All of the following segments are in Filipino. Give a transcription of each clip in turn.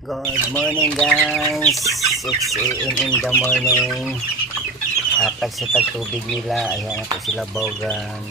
Good morning guys, 6 a.m. in the morning. Atag sa tagtubig nila, ayan ako sila bogan.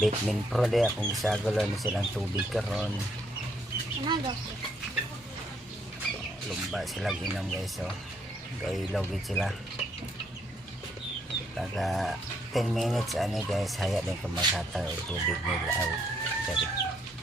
Bateman Pro de akong isagolo na silang tubig karon. Lumba sila ginam guys, so gailaw gid sila. Taga 10 minutes ani guys, haya din ka makata og tubig nila aw.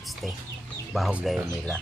Stay. Bahog dayon nila.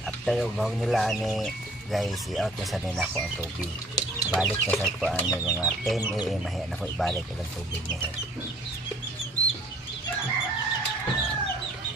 After yung bahog nila ani guys, i-out na sa nila ko ang tubig. Balik na sa ko ano mga 10 a.m. haya na ko ibalik ang tubig nila.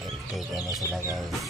LT kaya na sila guys.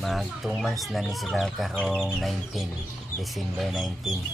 Mag 2 months na ni sila karong 19 December 19.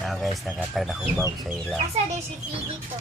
Now guys, nakatag na kong bahog sa ila. Asa day si Kidi to?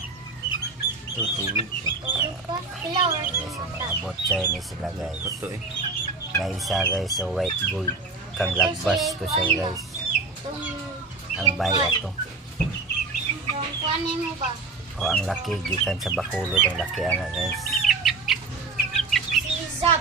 Tutulog. Tulog ka? Pilaw or Guys, maabot siya ni sila guys. Ito eh. Na isa guys sa white gold. Kang lagbas to siya guys. Ang bayat to. Kung kuhanin mo ba? O ang laki gikan sa Bacolod, ang laki ana guys. Si Zab.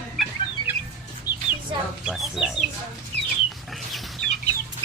Si Zab. Lagbas Asa lang. si Zab?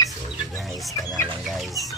So guys, kana lang guys.